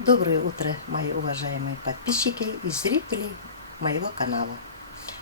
Доброе утро, мои уважаемые подписчики и зрители моего канала.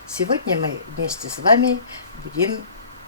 Сегодня мы вместе с вами будем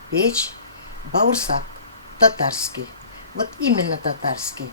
печь бауырсак татарский. Вот именно татарский.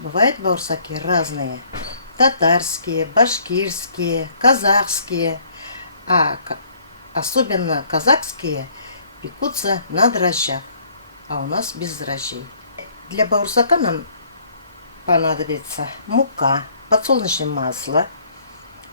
Бывают бауырсаки разные. Татарские, башкирские, казахские. А особенно казахские пекутся на дрожжах. А у нас без дрожжей. Для бауырсака нам понадобится мука, подсолнечное масло,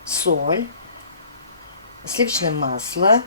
соль, сливочное масло,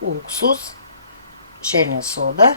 уксус, чайная сода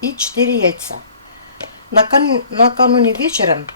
и 4 яйца. Накануне вечером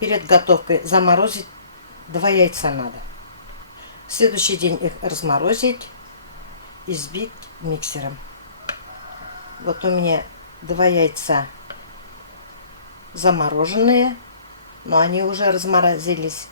перед готовкой заморозить 2 яйца надо. В следующий день их разморозить и взбить миксером. Вот у меня 2 яйца замороженные, но они уже разморозились.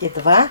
И 2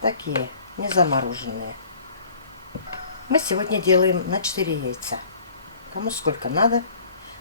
такие не замороженные. Мы сегодня делаем на 4 яйца. Кому сколько надо.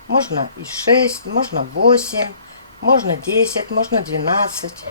Можно и 6, можно 8, можно 10, можно 12.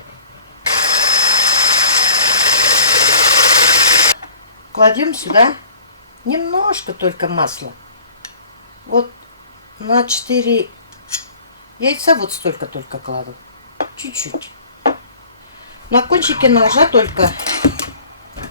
Кладем сюда немножко только масла. Вот на 4 яйца вот столько только кладу. Чуть-чуть. На кончике ножа только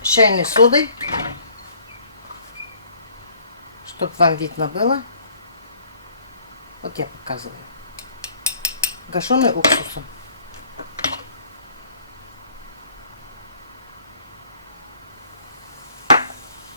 с чайной содой, чтобы вам видно было. Вот я показываю. Гашеный уксусом.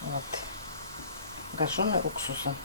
Вот. Гашеный уксусом.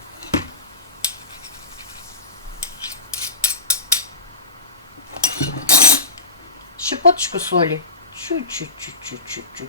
Щепоточку соли. Чуть-чуть.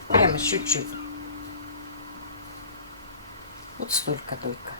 Прямо чуть-чуть. Вот столько только.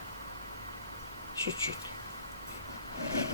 Чуть-чуть.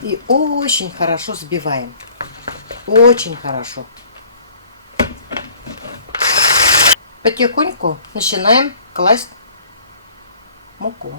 И очень хорошо взбиваем. Очень хорошо. Потихоньку начинаем класть муку.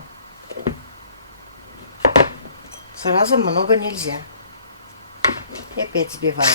Сразу много нельзя. И опять взбиваем.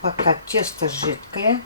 Пока тесто жидкое,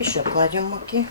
еще кладем муки.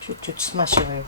Чуть-чуть смачиваю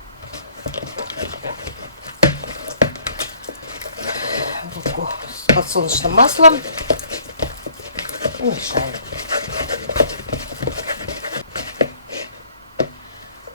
руку с подсолнечным маслом и мешаю.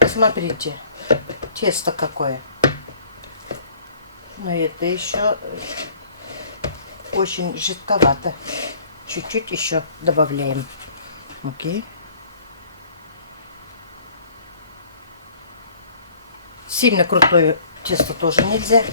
Смотрите, тесто какое. Но это еще очень жидковато. Чуть-чуть еще добавляем муки. Сильно крутое тесто тоже нельзя.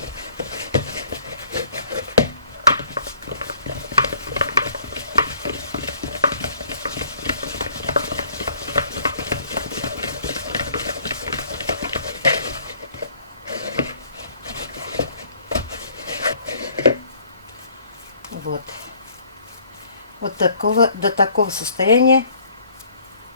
Вот до такого состояния,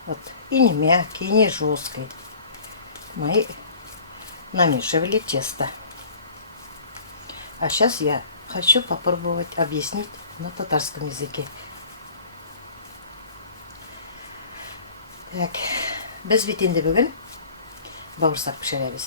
вот, и не мягкий, и не жесткий, мы намешивали тесто. А сейчас я хочу попробовать объяснить на татарском языке. Так, biz bit инде бүген бауырсак пешерәбез.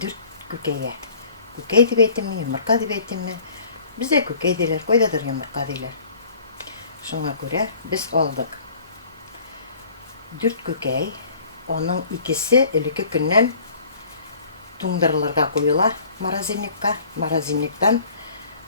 4 күкәйгә. Күкәй дип әйтәмме, йомырка дип әйтәмме? Бездә күкәй диләр, кайдадыр йомырка диләр. Шуңа күрә без алдык 4 күкәй, оның икесе элекке көннән туңдырылырга куела морозильникка. Морозильниктан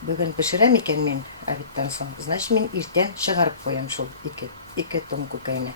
бүген пешерәм икән мин обедтан соң. Значит, мин иртән чыгарып куям шул 2 туң күкәйне.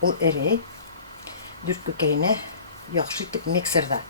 Ул эре 4 күкәйне яхшы итеп миксерда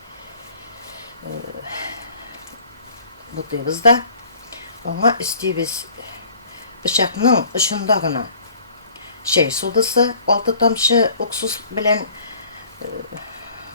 бутыйбыз да, аңа өстибез пычакның очында гына чәй содасы 6 тамчы уксус белән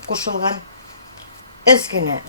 кушылган. ezgine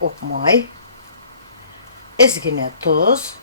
okmay, ezgine tuz.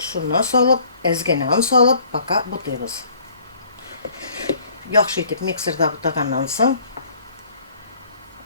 Şunu salıp, ezgine un salıp, baka butayız. Yaxşı etip mikserda butagandan soң,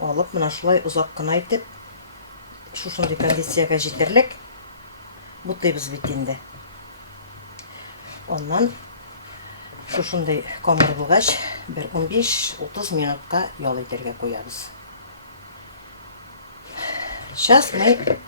alıp, mına şulay uzak kına etip, şuşunday кондицияга жетерлік butayız bitinde. Ondan şuşunday көмір bulgaç, bir 15-30 минутка yol eterге koyarız. Сейчас мы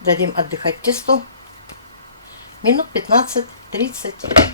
дадим отдыхать тесту минут 15-30.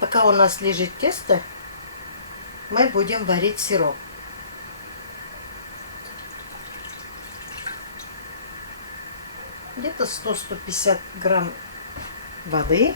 Пока у нас лежит тесто, мы будем варить сироп. Где-то 100-150 грамм воды.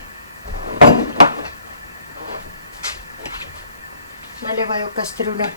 Наливаю в кастрюлю.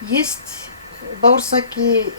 Есть баурсаки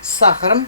с сахаром,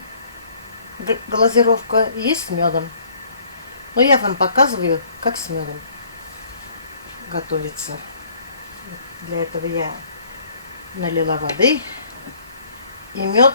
глазировка, есть с медом. Но я вам показываю, как с медом готовится. Для этого я налила воды и мед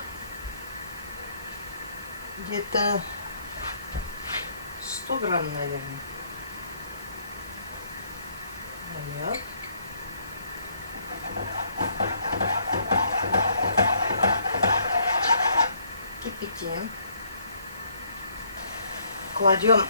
где-то 100 грамм, наверное. Мед. Кипятим. Кладем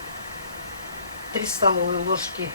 3 столовые ложки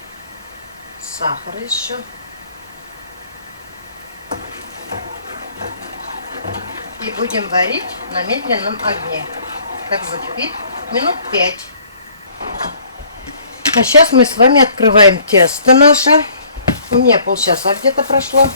сахара еще. И будем варить на медленном огне. Как закипит, минут 5. А сейчас мы с вами открываем тесто наше. У меня полчаса где-то прошло.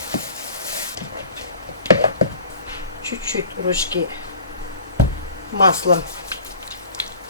Чуть-чуть ручки маслом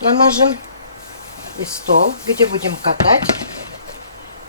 намажем. И стол, где будем катать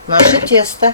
наше тесто.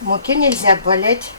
Муки нельзя обвалять.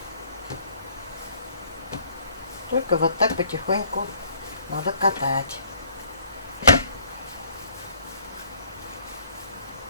Только вот так потихоньку надо катать.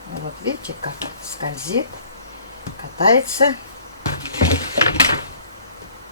Вот видите, как скользит, катается.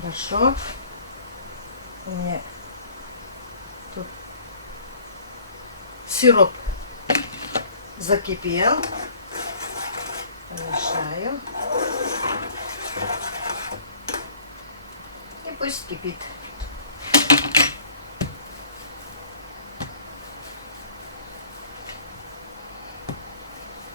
Хорошо. У меня тут сироп закипел. Помешаю. И пусть кипит.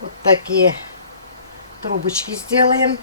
Вот такие трубочки сделаем.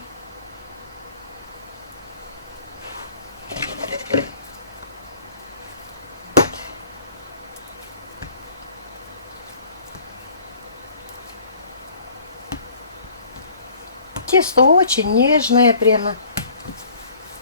Тесто очень нежное прямо.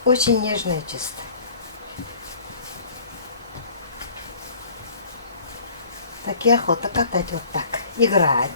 Очень нежное тесто. Так и охота катать вот так. Играть.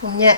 У меня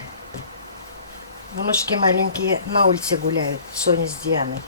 внучки маленькие на улице гуляют, Соня с Дианой.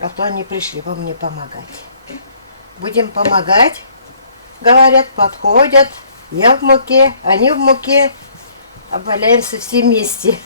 А то они пришли по мне помогать. Будем помогать, говорят, подходят. Я в муке, они в муке. Обваляемся все вместе.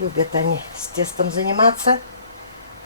Любят они с тестом заниматься.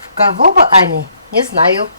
В кого бы они, не знаю.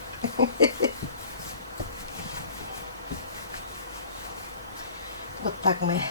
Вот так мы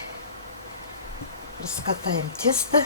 раскатаем тесто.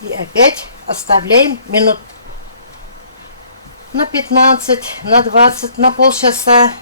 И опять оставляем минут на 15, на 20, на полчаса.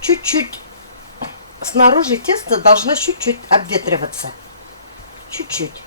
Чуть-чуть. Снаружи тесто должно чуть-чуть обветриваться. Чуть-чуть.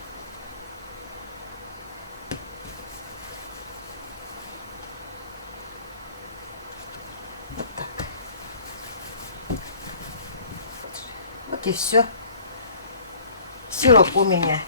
Вот так. Вот и все. Сироп у меня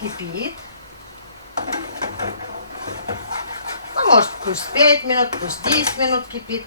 кипит. Ну, может, пусть 5 минут, пусть 10 минут кипит.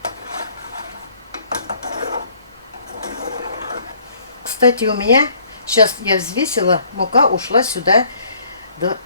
Кстати, у меня, сейчас я взвесила, мука ушла сюда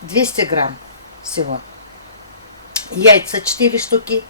200 грамм всего. Яйца 4 штуки,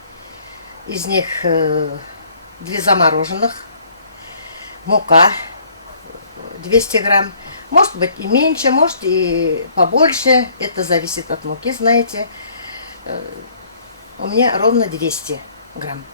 из них 2 замороженных. Мука 200 грамм. Может быть и меньше, может и побольше. Это зависит от муки, знаете. У меня ровно 200 грамм.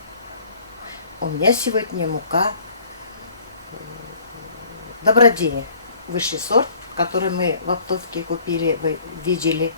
У меня сегодня мука Добродея. Высший сорт, который мы в оптовке купили, вы видели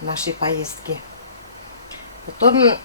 в нашей поездке. Потом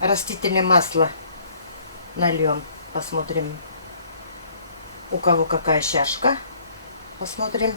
растительное масло нальем. Посмотрим, у кого какая чашка. Посмотрим.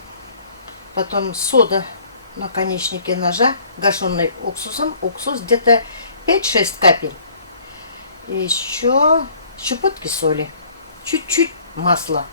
Потом сода на наконечнике ножа, гашенный уксусом. Уксус где-то 5-6 капель. И еще щепотки соли. Чуть-чуть масла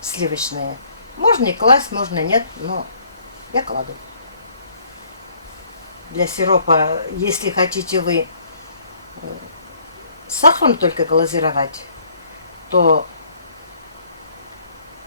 сливочное. Можно и класть, можно нет, но я кладу. Для сиропа, если хотите вы с сахаром только глазировать, то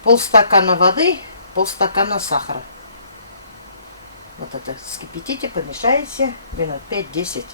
полстакана воды, полстакана сахара. Вот это вскипятите, помешаете минут 5-10.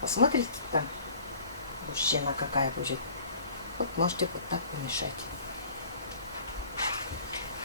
Посмотрите там, гущина какая будет. Вот можете вот так помешать.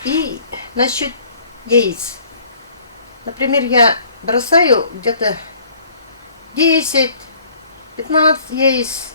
И насчет яиц. Например, я бросаю где-то 10-15 яиц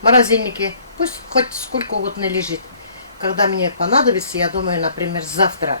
в морозильнике. Пусть хоть сколько угодно лежит. Когда мне понадобится, я думаю, например, завтра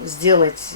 сделать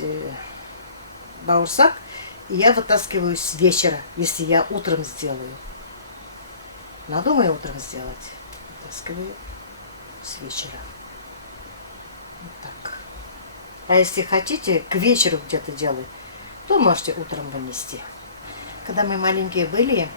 баурсак, и я вытаскиваю с вечера, если я утром сделаю. Надумаю утром сделать, вытаскиваю с вечера. Вот так. А если хотите, к вечеру где-то делать, то можете утром вынести. Когда мы маленькие были,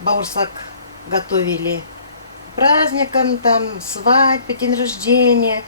баурсак готовили праздникам, там, свадьбе, день рождения,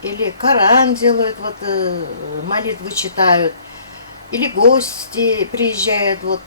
или Коран делают, вот, молитвы читают, или гости приезжают, вот,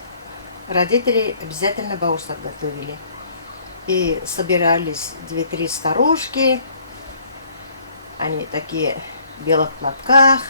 родители обязательно баурсак готовили. И собирались 2-3 старушки, они такие в белых платках,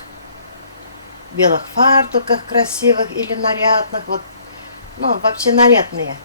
в белых фартуках красивых или нарядных, вот, ну, вообще нарядные.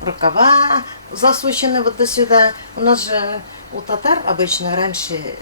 Рукава засучены вот до сюда. У нас же у татар обычно раньше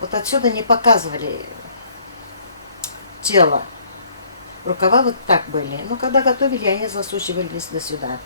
вот отсюда не показывали тело. Рукава вот так были. Но когда готовили, они засучивались до сюда.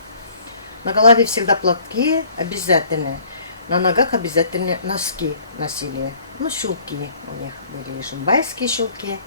На голове всегда платки обязательные. На ногах обязательно носки носили. Ну, щелки у них были, шимбайские щелки,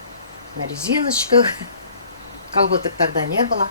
на резиночках. Колготок тогда не было.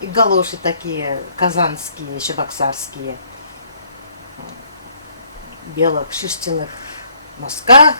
И галоши такие казанские, шабаксарские, в белых шерстяных носках.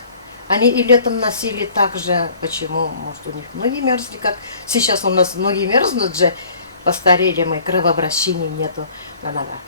Они и летом носили также. Почему? Может, у них ноги мерзли, как сейчас у нас ноги мерзнут же, постарели мы, кровообращения нету на ногах.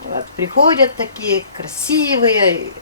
Вот, приходят такие красивые.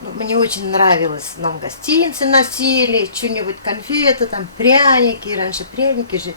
Мне очень нравилось, нам гостинцы носили, что-нибудь, конфеты, там, пряники. Раньше пряники же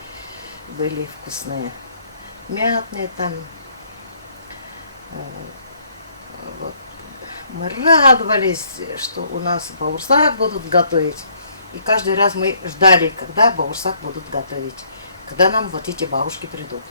были вкусные, мятные там. Вот. Мы радовались, что у нас баурсак будут готовить. И каждый раз мы ждали, когда баурсак будут готовить, когда нам вот эти бабушки придут.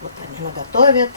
Вот они наготовят.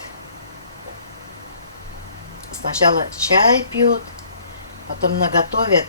Сначала чай пьют, потом наготовят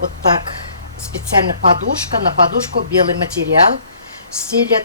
вот так специально подушка, на подушку белый материал стелят.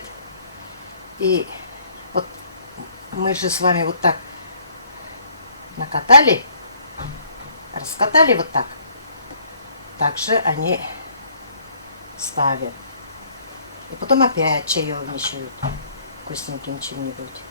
И вот мы же с вами вот так накатали, раскатали вот так. Также они ставят. И потом опять чаевничают вкусненьким чем-нибудь.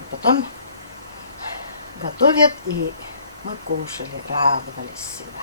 И потом готовят, и мы кушали, радовались всегда.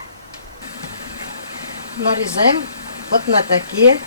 Нарезаем вот на такие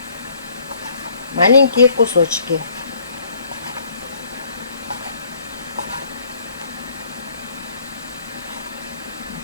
маленькие кусочки.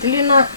Длина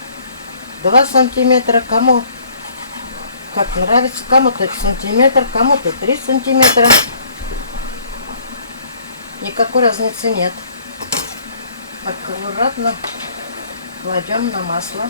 2 сантиметра, кому Как нравится, кому-то сантиметр, кому-то 3 сантиметра. Никакой разницы нет. Аккуратно кладем на масло.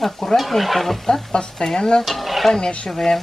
Аккуратненько вот так постоянно помешиваем.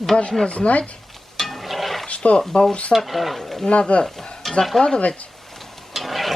Важно знать, что баурсак надо закладывать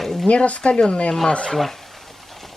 в не раскаленное масло,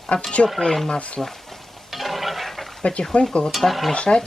а в теплое масло. Потихоньку вот так мешать.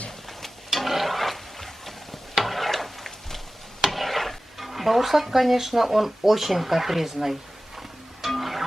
Баурсак, конечно, он очень капризный.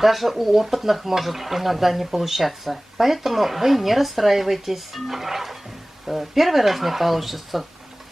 Даже у опытных может иногда не получаться. Поэтому вы не расстраивайтесь. Первый раз не получится,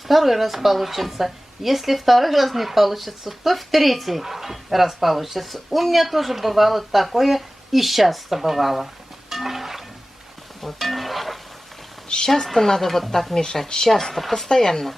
второй раз получится. Если второй раз не получится, то в третий раз получится. У меня тоже бывало такое, и часто бывало. Вот. Часто надо вот так мешать, часто, постоянно,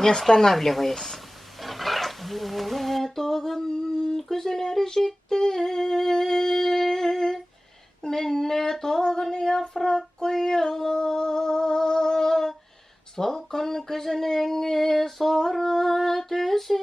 не останавливаясь. Minne toğun yaprak koyula, solkan gözünün sarı düzü,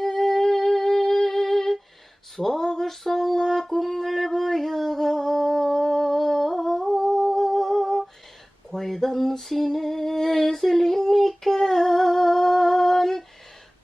soğuş sola көңіл boyuğa, koydan seni zilimken,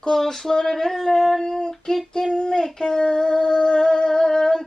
kuşlar bilen gittim eken,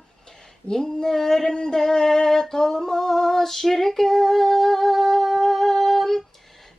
İnlerimde tolmaz şirkem,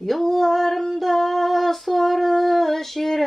yollarımda sarı şirem.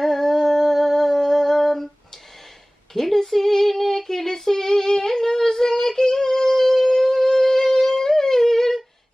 Kilisin, kilisin özüne gel,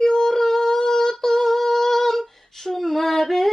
yoratam şuna bil.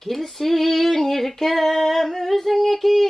Kilisin irkem özüne gel,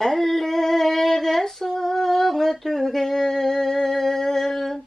elle sana tügel.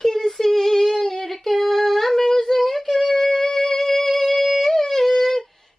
Kilsin irkem özüne gel,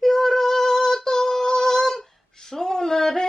yaratam şuna bil.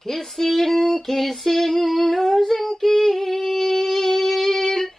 Kilsin, kilsin özün gel,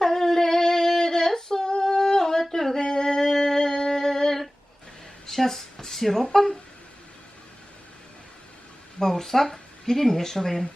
elle sana tügel. Сейчас с сиропом баурсак перемешиваем.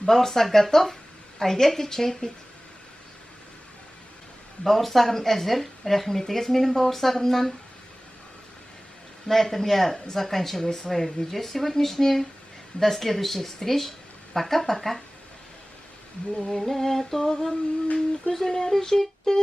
Баурсак готов, а идете чай пить. Баурсагым әзір. Рәхметіңіз менің баурсагымнан. На этом я заканчиваю свое видео сегодняшнее. До следующих встреч. Пока-пока. Мене тоғын күзелері жетті.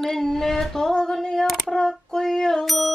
Minne toğun yaprak koyula,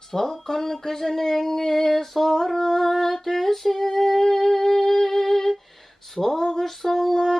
solkan gözünün sarı düzü, soğuş sola